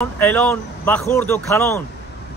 اعلان به خرد و کلان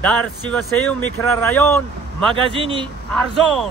در 33 میکرورایان مگزینی ارزان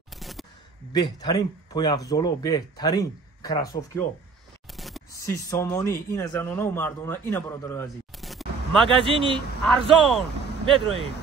بهترین پایافزال و بهترین کراسوفکی ها 30 سامانی این زنانه و مردانه این برادر عزیز مگزینی ارزان بدروید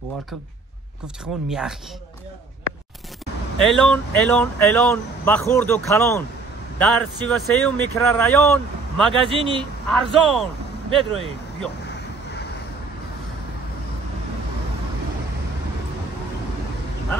باور کن گفتی خون میخ اعلان به خرد و کلان در 33 میکرورایان مگزینی ارزان بدروید بیا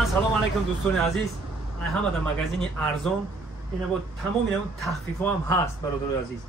سلام علیکم دوستان عزیز من همه در مگزین ارزان این با تمام این تخفیف هم هست برادر عزیز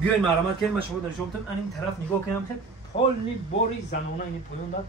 بیاین مرحمت کنیم من شما در شما بتونم این طرف نگاه کنم که کلی باری زنانه این پایون داد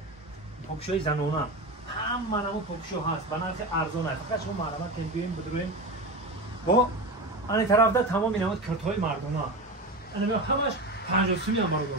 پاکشوی زنانه همه نمو پاکشو هست به نرخ ارزان هست فقط شما مرحمت کنیم بیاین بدرویم با این طرف داد تمام این کرت‌های مردانه این همش 50 سومی هم برادر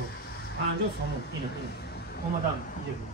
50 سوم این اومدم اینجا بود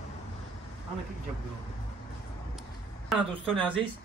انا که اینجا بود دوستان عزیز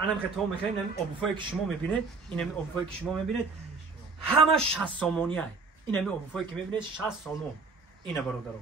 انا خدمتتون می‌کنم این ابوفایی که شما می‌بینید این ابوفایی که شما می‌بینید همه 60 سامونیه این ابوفایی که می‌بینید 60 سامون این برادرها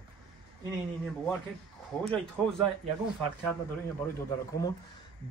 این باور که کجای توزا یگون فرق کرد نداره این برای دودرکمون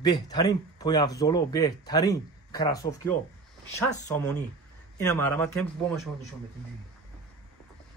بهترین پایافزال و بهترین کراسوفکی ها 60 سامونی اینا مرحمت کنیم با ما شما نشون بدیم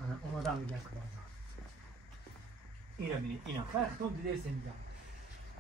انا اومدم میگم اینا ببینید اینا خودتون دیدید میگم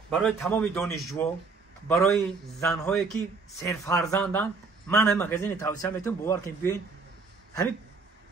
برای تمام دانشجوها برای زنهایی که سرفرزندن من هم مگزین توصیه میتونم باور کنید بیاین همین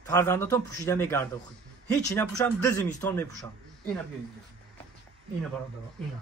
فرزنداتون پوشیده میگرده خود هیچی نپوشم دزمیستان میپوشم اینا بیاین اینا برادرها اینا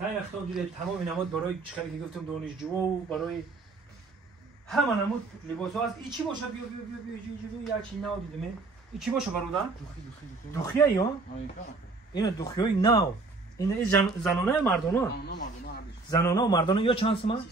های وقتا دیدید تمام نماد برای چخری که گفتم دانشجوها برای همه نماد لباس ها هست ای چی باشه بیا یک چی نو دیدیم ای چی باشه برادر دوخیه یا اینا دوخیه نو این زنانه مردانه زنانه و مردانه یا چند سوم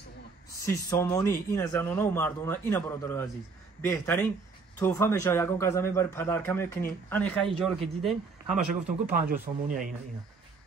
30 سامانی این زنانه و مردانه این برادر عزیز بهترین توفه میشه یگان کزمه برای پدرکم میکنین ان خیلی جا رو که دیدین همش گفتم که 50 سامانی اینا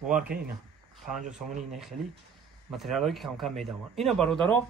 باور کنین اینا 50 سامانی اینا خیلی متریالایی که کم کم میدون اینا برادرها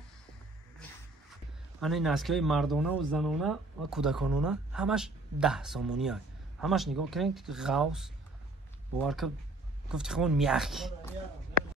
این نسکای مردانه و زنانه و کودکانانه همش 10 سامانی همش نگاه کنین که غوث باور کن گفتی خون میخ